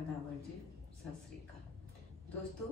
अदावर जी, सत श्री अकाल। दोस्तों,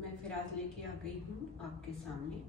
मैं फिर आज लेके आ गई हूँ आपके सामने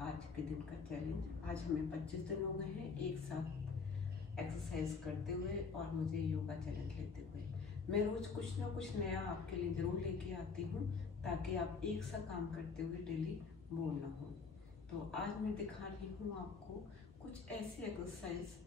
आज के दिन का चैलेंज। आज हमें 25 दिन हो गए हैं एक साथ एक्सरसाइज करते हुए और मुझे योगा चैलेंज लेते हुए। मैं रोज़ कुछ ना कुछ नया आपके लिए ज़रूर लेके आती हूँ ताकि आप एक सा काम करते हुए डेली बोर ना हो। तो आज मैं दिखा रही हूँ आपको कुछ ऐसी एक्सरसाइज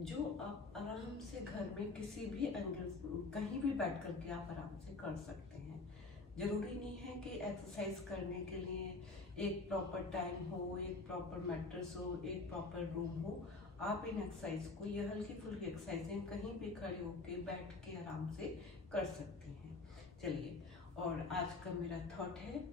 जो आप आराम से घर में किसी भी एंगल कहीं भी बैठ करके आप आराम से कर सकते हैं। ज़रूरी नहीं है कि एक्सरसाइज करने के लिए एक प्रॉपर टाइम हो, एक प्रॉपर मैट्रेस हो, एक प्रॉपर रूम हो। आप इन एक्सरसाइज को, ये हल्की फुल्की एक्सरसाइजें कहीं भी खड़े होके बैठ के आराम से कर सकते हैं। चलिए, और आज का मेरा थॉट है,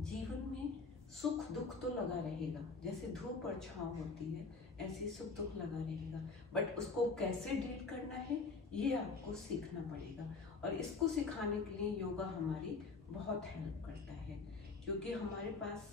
जीवन में सुख दुख तो लगा रहेगा, जैसे धूप और छांव होती है ऐसी सुख दुख लगा रहेगा, बट उसको कैसे डील करना है ये आपको सीखना पड़ेगा। और इसको सिखाने के लिए योगा हमारी बहुत हेल्प करता है, क्योंकि हमारे पास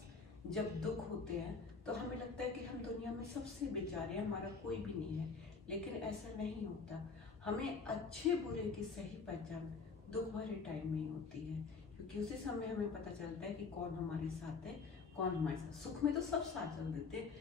जब दुख होते हैं तो हमें लगता है कि हम दुनिया में सबसे बेचारे हैं, हमारा कोई भी नहीं है, लेकिन ऐसा नहीं होता। हमें अच्छे बुरे की सही पहचान दुख भरे टाइम में ही होती है, क्योंकि उसी समय हमें पता चलता है कि कौन हमारे साथ है, कौन हमारे साथ। सुख में तो सब साथ चल देते हैं,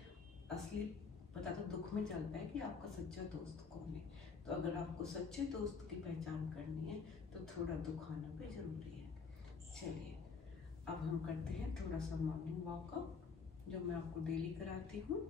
असली पता तो दुख में चलता है कि आपका सच्चा दोस्त कौन है। तो अगर आपको सच्चे दोस्त की पहचान करनी है तो थोड़ा दुख आना भी जरूरी है। चलिए, अब हम करते हैं थोड़ा सा मॉर्निंग वॉकआउट, जो मैं आपको डेली कराती हूँ।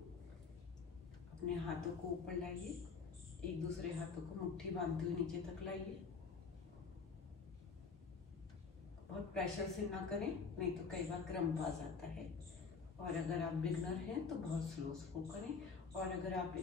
अपने हाथों को ऊपर लाइए, एक दूसरे हाथों को मुट्ठी बांधते हुए नीचे तक लाइए। बहुत प्रेशर से ना करें, नहीं तो कई बार क्रम्प आ जाता है। और अगर आप बिगनर हैं तो बहुत स्लो करें। और अगर आप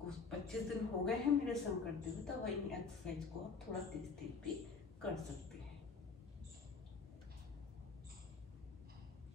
25 दिन हो गए हैं मेरे संग करते हुए, तो वही एक्सरसाइज को आप थोड़ा तेज तेज भी कर सकते हैं।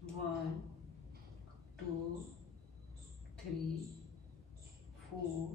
1 2 3 4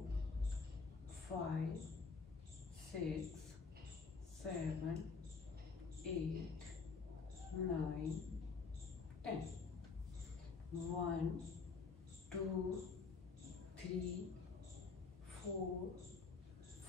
5 6 7 8 9 10 1 2 3 4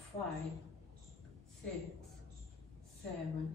5 6 7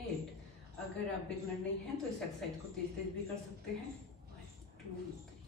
8। अगर आप बिगनर नहीं हैं तो इस एक्सरसाइज को तेज तेज भी कर सकते हैं। 1 2 3।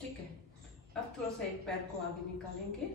ठीक है, अब थोड़ा सा एक पैर को आगे निकालेंगे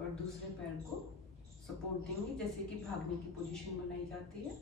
और दूसरे पैर को सपोर्ट देंगे, जैसे कि भागने की पोजीशन बनाई जाती है।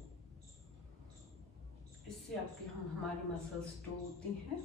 इससे आपकी हमारी मसल्स स्ट्रोंग होती हैं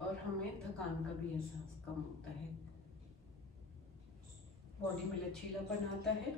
और हमें थकान का भी एहसास कम होता है, बॉडी में लचीलापन आता है।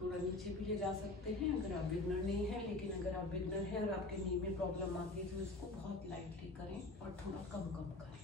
थोड़ा नीचे भी ले जा सकते हैं अगर आप बिगनर नहीं है, लेकिन अगर आप बिगनर हैं और आपके नी में प्रॉब्लम आती है तो इसको बहुत लाइटली करें और थोड़ा कम कम करें।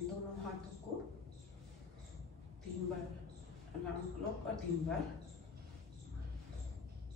दोनों हाथों को 3 बार राउंड क्लॉक और 3 बार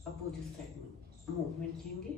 अपोजिट साइड में मूवमेंट देंगे।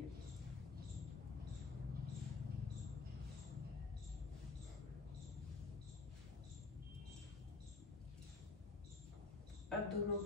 अब दोनों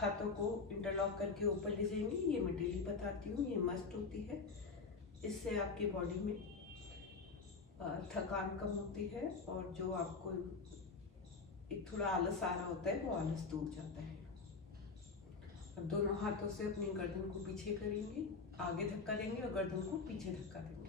हाथों को इंटरलॉक करके ऊपर ले जाएंगे। ये मैं डेली बताती हूँ, ये मस्ट होती है। इससे आपकी बॉडी में थकान कम होती है और जो आपको एक थोड़ा आलस आ रहा होता है वो आलस दूर जाता है। अब दोनों हाथों से अपनी गर्दन को पीछे करेंगे, आगे धक्का देंगे और गर्दन को पीछे धक्का देंगे।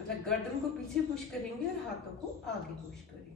मतलब गर्दन को पीछे पुश करेंगे और हाथों को आगे पुश करेंगे।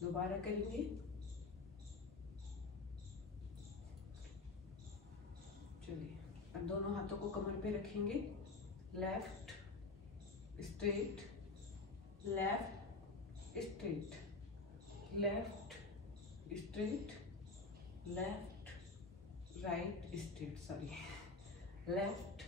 दोबारा करेंगे। चलिए, अब दोनों हाथों को कमर पे रखेंगे। Left straight, left straight, left straight, left right straight, sorry, left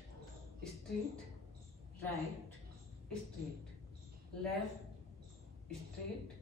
straight, right straight, left straight,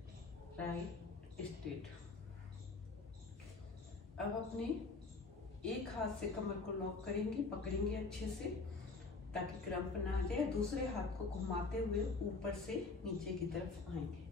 right straight. अब अपने एक हाथ से कमर को लॉक करेंगे, पकड़ेंगे अच्छे से ताकि क्रम्प ना आ जाए। दूसरे हाथ को घुमाते हुए ऊपर से नीचे की तरफ आएंगे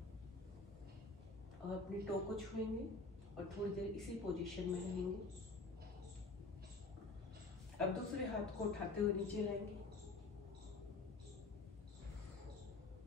अब अपने टो को छुएंगे और थोड़ी देर इसी पोजीशन में रहेंगे। अब दूसरे हाथ को उठाते हुए नीचे लाएंगे।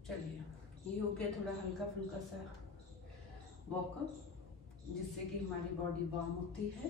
चलिए, ये हो गया थोड़ा हल्का फुल्का सा वॉकअप, जिससे कि हमारी बॉडी वार्म होती है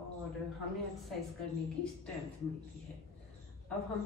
और हमें एक्सरसाइज करने की स्ट्रेंथ मिलती है। अब हम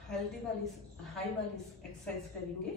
हाई वाली एक्सरसाइज करेंगे,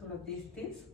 थोड़ा तेज तेज।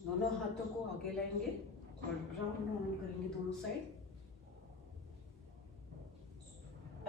दोनों हाथों को आगे लाएंगे और राउंड राउंड करेंगे दोनों साइड।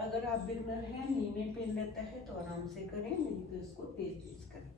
अगर आप बिगनर हैं, नी में पेन रहता है तो आराम से करें, नहीं तो इसको तेज तेज करें,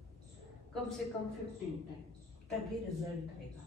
कम से कम 15 टाइम, तभी रिजल्ट आएगा।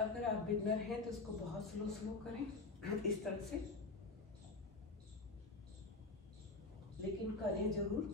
अगर आप बिगनर हैं तो इसको बहुत स्लो करें, इस तरह से, लेकिन करें जरूर,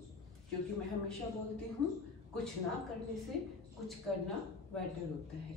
क्योंकि मैं हमेशा बोलती हूँ कुछ ना करने से कुछ करना बेटर होता है।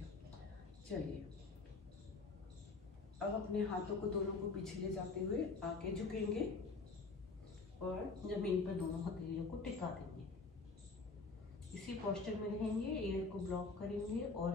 चलिए, अब अपने हाथों को दोनों को पीछे ले जाते हुए आगे झुकेंगे और जमीन पर दोनों हथेलियों को टिका देंगे। इसी पोस्चर में रहेंगे, एयर को ब्लॉक करेंगे और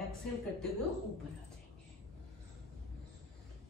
एक्सेल करते हुए ऊपर आ जाएंगे।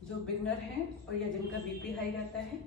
जो बिगनर हैं और या जिनका बीपी हाई रहता है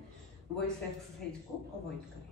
वो इस एक्सरसाइज को अवॉइड करें।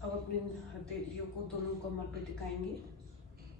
अब अपने हथेलियों को दोनों कमर पे टिकाएंगे,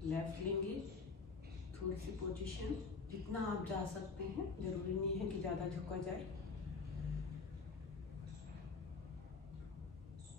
लेफ्ट लेंगे, थोड़ी सी पोजीशन जितना आप जा सकते हैं, जरूरी नहीं है कि ज्यादा झुका जाए।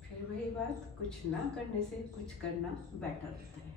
फिर वही बात, कुछ ना करने से कुछ करना बेटर होता है।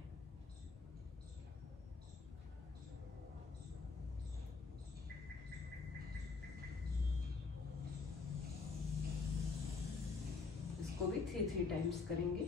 इसको भी 3 टाइम्स करेंगे।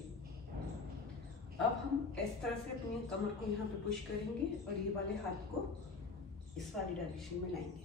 अब हम इस तरह से अपनी कमर को यहाँ पे पुश करेंगे और ये वाले हाथ को इस वाली डायरेक्शन में लाएंगे।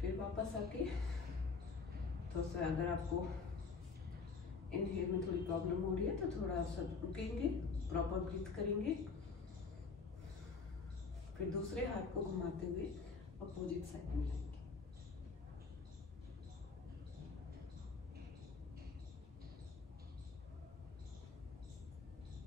फिर वापस आके थोड़ा सा, अगर आपको इनहेल में थोड़ी प्रॉब्लम हो रही है तो थोड़ा सा रुकेंगे, प्रॉपर ब्रीथ करेंगे। फिर दूसरे हाथ को घुमाते हुए अपोजिट साइड में लाएंगे।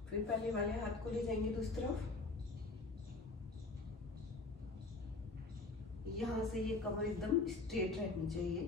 फिर पहले वाले हाथ को ले जाएंगे दूसरी तरफ। यहाँ से ये कमर एकदम स्ट्रेट रहनी चाहिए।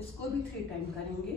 इसको भी 3 टाइम करेंगे।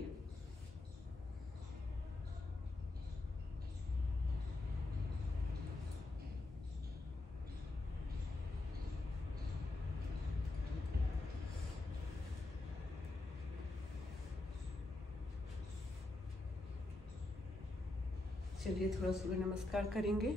चलिए, थोड़ा सूर्य नमस्कार करेंगे।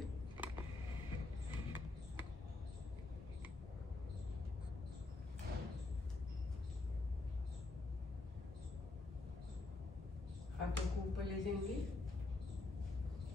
हाथों को ऊपर ले जाएंगे,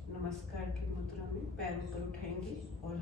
नमस्कार की मुद्रा में पैर ऊपर उठाएंगे और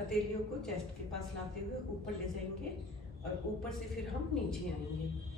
हथेलियों को चेस्ट के पास लाते हुए ऊपर ले जाएंगे और ऊपर से फिर हम नीचे आएंगे।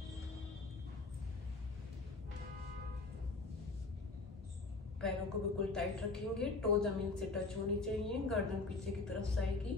पैरों को बिल्कुल टाइट रखेंगे, टो जमीन से टच होनी चाहिए, गर्दन पीछे की तरफ जाएगी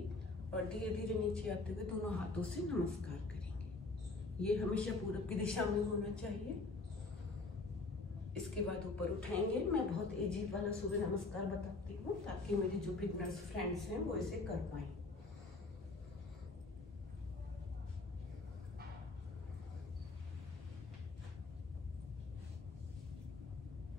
और धीरे धीरे नीचे आते हुए दोनों हाथों से नमस्कार करेंगे। ये हमेशा पूरब की दिशा में होना चाहिए। इसके बाद ऊपर उठाएंगे। मैं बहुत इजी वाला सूर्य नमस्कार बताती हूँ ताकि मेरे जो बिगनर्स फ्रेंड्स हैं वो इसे कर पाए।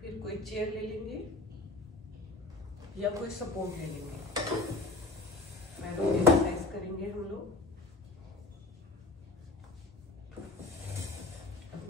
फिर कोई चेयर ले लेंगे या कोई सपोर्ट ले लेंगे। पैरों की एक्सरसाइज करेंगे हम लोग।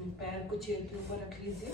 अपने पैर को चेयर के ऊपर रख लीजिए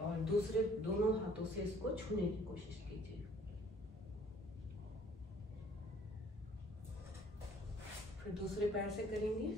और दूसरे दोनों हाथों से इसको छूने की कोशिश कीजिए। फिर दूसरे पैर से करेंगे।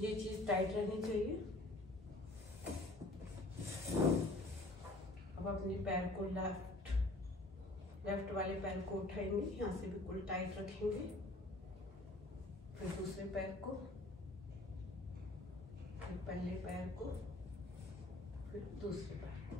ये चीज टाइट रहनी चाहिए। अब अपने पैर को लेफ्ट वाले पैर को उठाएंगे, यहाँ से बिल्कुल टाइट रखेंगे। फिर दूसरे पैर को, फिर पहले पैर को, फिर दूसरे पैर को।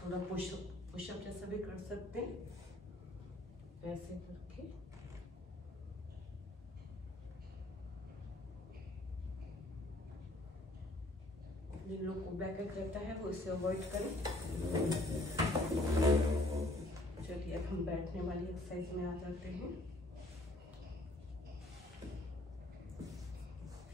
थोड़ा पुशअप जैसा भी कर सकते हैं, ऐसे करके। जिन लोग को बैकएक रहता है वो इसे अवॉइड करें। चलिए अब हम बैठने वाली एक्सरसाइज में आ जाते हैं।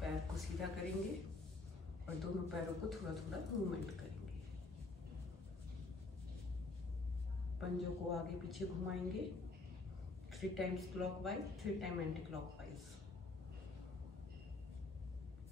पैर को सीधा करेंगे और दोनों पैरों को थोड़ा थोड़ा मूवमेंट करेंगे। पंजों को आगे पीछे घुमाएंगे 3 times clockwise, 3 time anti clockwise.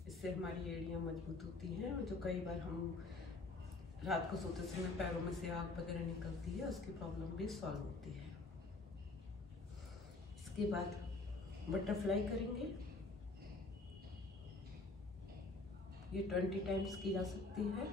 इससे हमारी एड़ियाँ मजबूत होती हैं और जो कई बार हम रात को सोते समय पैरों में से आग वगैरह निकलती है, उसकी प्रॉब्लम भी सॉल्व होती है। इसके बाद बटरफ्लाई करेंगे। ये 20 टाइम्स की जा सकती है।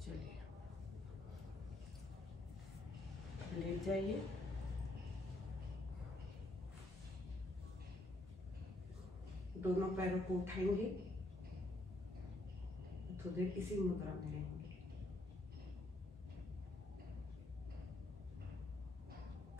चलिए लेट जाइए। दोनों पैरों को उठाएंगे, थोड़ी देर इसी मुद्रा में रहेंगे।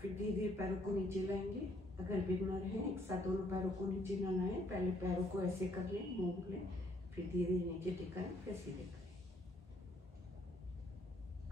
फिर धीरे धीरे पैरों को नीचे लाएंगे। अगर बिगनर हैं एक साथ दोनों पैरों को नीचे ना लाएं, पहले पैरों को ऐसे कर लें, मूव लें, फिर धीरे धीरे नीचे टिकाएं, फिर सीधे करें।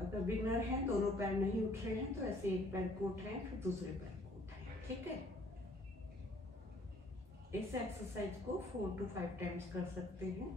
अगर बिगनर हैं दोनों पैर नहीं उठ रहे हैं तो ऐसे एक पैर को उठाएं, फिर दूसरे पैर को उठाएं। ठीक है। इस एक्सरसाइज को 4 to 5 टाइम्स कर सकते हैं।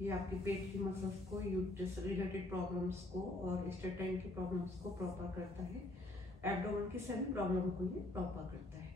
ये आपके पेट की मसल्स को, यूट्रस रिलेटेड प्रॉब्लम्स को और स्टेटाइन की प्रॉब्लम्स को प्रॉपर करता है। एब्डोमेन की सभी प्रॉब्लम को ये प्रॉपर करता है।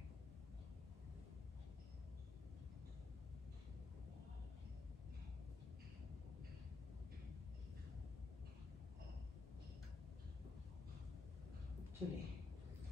चलिए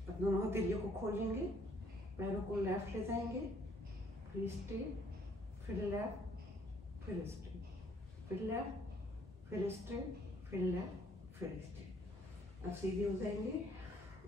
अब दोनों हथेलियों को खोलेंगे, पैरों को लेफ्ट ले जाएंगे, फिर स्ट्रेट, फिर लेफ्ट, फिर स्ट्रेट, फिर लेफ्ट, फिर स्ट्रेट, फिर लेफ्ट, फिर स्ट्रेट। अब सीधे हो जाएंगे।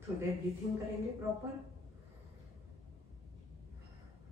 थोड़ी देर ब्रीथिंग करेंगे प्रॉपर।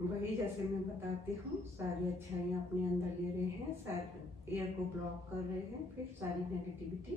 वही जैसे मैं बताती हूँ, सारी अच्छाइयाँ अपने अंदर ले रहे हैं, सारे एयर को ब्लॉक कर रहे हैं, फिर सारी नेगेटिविटी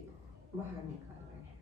बाहर निकाल रहे हैं।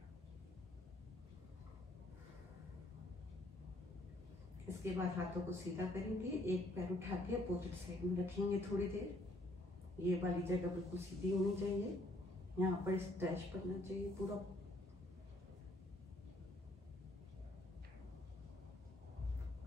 इसके बाद हाथों को सीधा करेंगे, एक पैर उठा के अपोजिट साइड में रखेंगे थोड़ी देर। ये वाली जगह बिल्कुल सीधी होनी चाहिए, यहाँ पर स्ट्रेच करना चाहिए पूरा।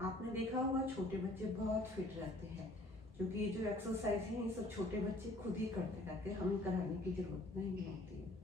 आपने देखा होगा छोटे बच्चे बहुत फिट रहते हैं, क्योंकि ये जो एक्सरसाइज है ये सब छोटे बच्चे खुद ही करते रहते हैं, हमें कराने की जरूरत नहीं होती है।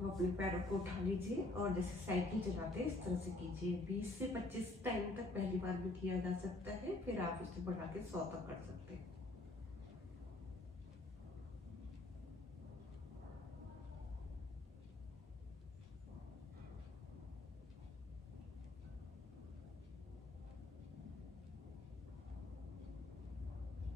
अपने पैरों को उठा लीजिए और जैसे साइकिल चलाते हैं इस तरह से कीजिए। 20 से 25 टाइम तक पहली बार भी किया जा सकता है, फिर आप इसे बढ़ा के 100 तक कर सकते हैं।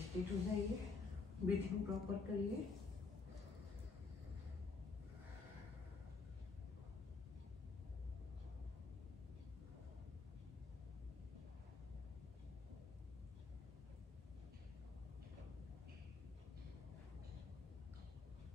स्ट्रेट हो जाइए, ब्रीथिंग प्रॉपर करिए।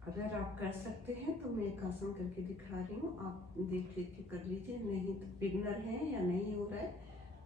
अगर आप कर सकते हैं तो मैं एक आसन करके दिखा रही हूँ, आप देख लिख के कर लीजिए। नहीं तो बिगनर है या नहीं हो रहा है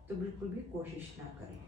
तो बिल्कुल भी कोशिश ना करें।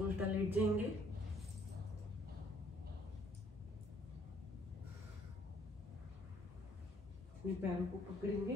उल्टा लेट जाएंगे, अपने पैरों को पकड़ेंगे,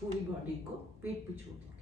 पूरी बॉडी को पेट पे छोड़ देंगे।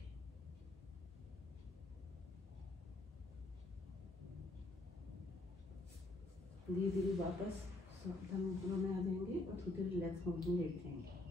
धीरे धीरे वापस सावधान मुद्रा में आ जाएंगे और थोड़ी देर रिलैक्स मोड में लेट जाएंगे।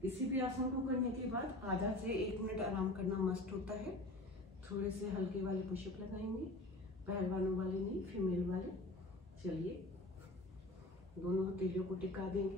किसी भी आसन को करने के बाद आधा से 1 मिनट आराम करना मस्ट होता है। थोड़े से हल्के वाले पुशअप लगाएंगे, पहलवानों वाले नहीं, फीमेल वाले। चलिए, दोनों हथेलियों को टिका देंगे।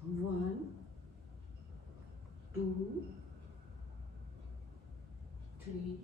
1 2 3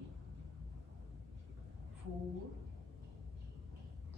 4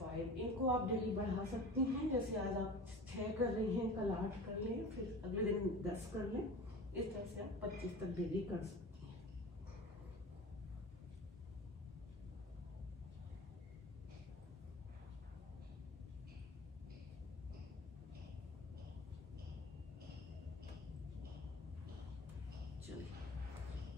5। इनको आप डेली बढ़ा सकती हैं। जैसे आज आप 6 कर रही हैं, कल 8 कर लें, फिर अगले दिन 10 कर लें। इस तरह से आप 25 तक डेली कर सकती हैं।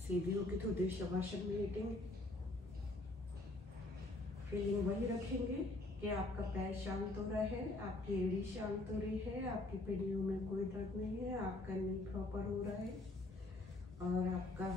सीधी होकर थोड़ी देर शवासन में लेटेंगे। फीलिंग वही रखेंगे कि आपका पैर शांत हो रहा है, आपकी एड़ी शांत हो रही है, आपकी पेडियों में कोई दर्द नहीं है, आपका नी प्रॉपर हो रहा है और आपका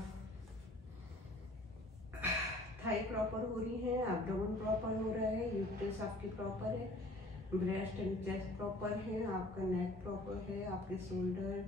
थाई प्रॉपर हो रही है, एब्डोमेन प्रॉपर हो रहा है, यूट्रस आपकी प्रॉपर है, ब्रेस्ट एंड चेस्ट प्रॉपर है, आपका नेक प्रॉपर है, आपके शोल्डर,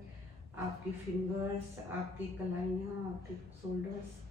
आपकी फिंगर्स, आपकी कलाइयाँ, आपके शोल्डर्स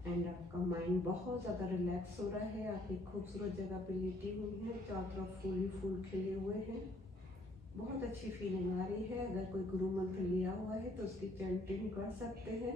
एंड आपका माइंड बहुत ज़्यादा रिलैक्स हो रहा है। आप एक खूबसूरत जगह पे लेटी हुई हैं, चारों तरफ फूल ही फूल खिले हुए हैं, बहुत अच्छी फीलिंग आ रही है। अगर कोई गुरु मंत्र लिया हुआ है तो उसकी चैंटिंग कर सकते हैं,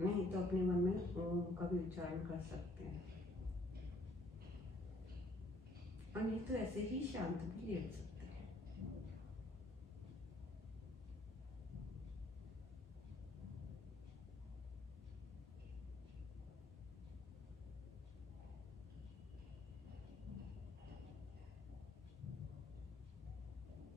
नहीं तो अपने मन में ओम का भी उच्चारण कर सकते हैं, और नहीं तो ऐसे ही शांत भी लेट सकते हैं।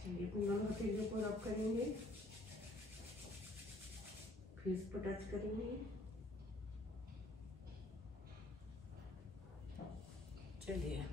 चलिए, दोनों हथेलियों को रब करेंगे, फेस पर टच करेंगे। चलिए,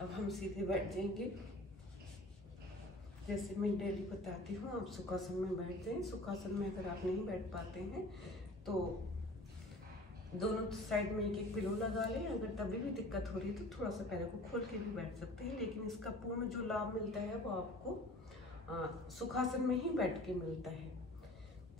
अब हम सीधे बैठ जाएंगे। जैसे मैं डेली बताती हूँ, आप सुखासन में बैठ जाएं। सुखासन में अगर आप नहीं बैठ पाते हैं तो दोनों साइड में एक एक पिलो लगा लें। अगर तभी भी दिक्कत हो रही है तो थोड़ा सा पैरों को खोल के भी बैठ सकते हैं, लेकिन इसका पूर्ण जो लाभ मिलता है वो आपको सुखासन में ही बैठ के मिलता है।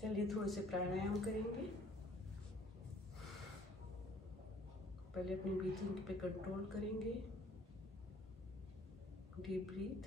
चलिए, थोड़े से प्राणायाम करेंगे। पहले अपनी ब्रीथिंग पे कंट्रोल करेंगे। Deep breath,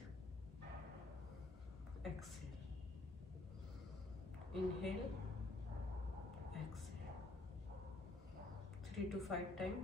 exhale, inhale, exhale, 3 to 5 time.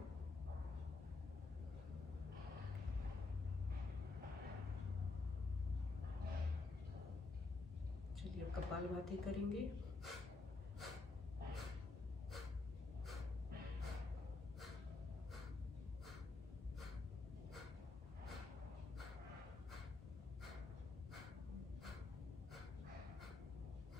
चलिए, अब कपालभाति करेंगे।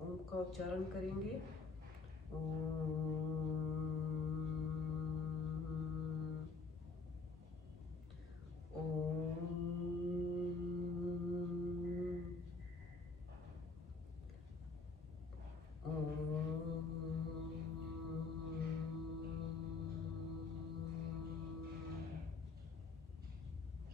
ओम का उच्चारण करेंगे।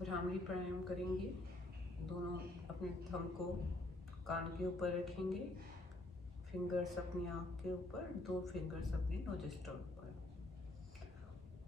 भ्रामरी प्राणायाम करेंगे। दोनों अपने थंब को कान के ऊपर रखेंगे, फिंगर्स अपनी आँख के ऊपर, 2 फिंगर्स अपने नोजिस्टोल पर।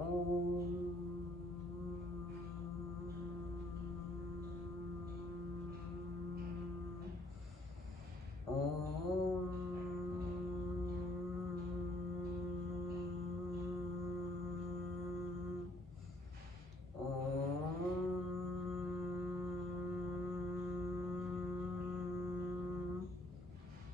ओम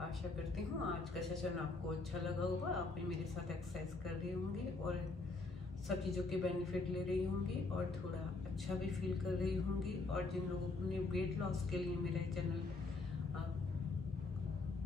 आशा करती हूँ आज का सेशन आपको अच्छा लगा होगा। आप भी मेरे साथ एक्सरसाइज कर रहे होंगे और सब चीज़ों के बेनिफिट ले रही होंगी और थोड़ा अच्छा भी फील कर रही होंगी। और जिन लोगों ने वेट लॉस के लिए मेरा चैनल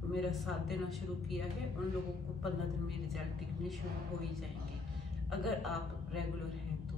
मेरा साथ देना शुरू किया है, उन लोगों को 15 दिन में रिजल्ट दिखने शुरू हो ही जाएंगे, अगर आप रेगुलर हैं तो।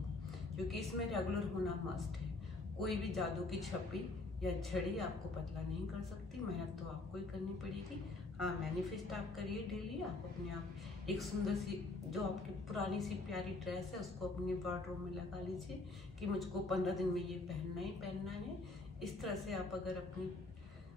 क्योंकि इसमें रेगुलर होना मस्ट है। कोई भी जादू की छप्पी या छड़ी आपको पतला नहीं कर सकती, मेहनत तो आपको ही करनी पड़ेगी। हाँ, मैनिफेस्ट आप करिए डेली। आप अपने आप एक सुंदर सी, जो आपकी पुरानी सी प्यारी ड्रेस है, उसको अपने वार्डरोब में लगा लीजिए कि मुझको 15 दिन में ये पहनना ही पहनना है। इस तरह से आप अगर अपनी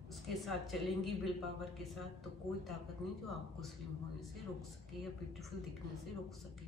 उसके साथ चलेंगी, विल पावर के साथ, तो कोई ताकत नहीं जो आपको स्लिम होने से रोक सके या ब्यूटीफुल दिखने से रोक सके।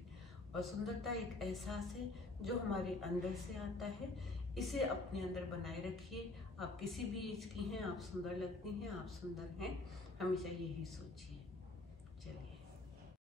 और सुंदरता एक एहसास है जो हमारे अंदर से आता है। इसे अपने अंदर बनाए रखिए। आप किसी भी एज की हैं, आप सुंदर लगती हैं, आप सुंदर हैं, हमेशा यही सोचिए।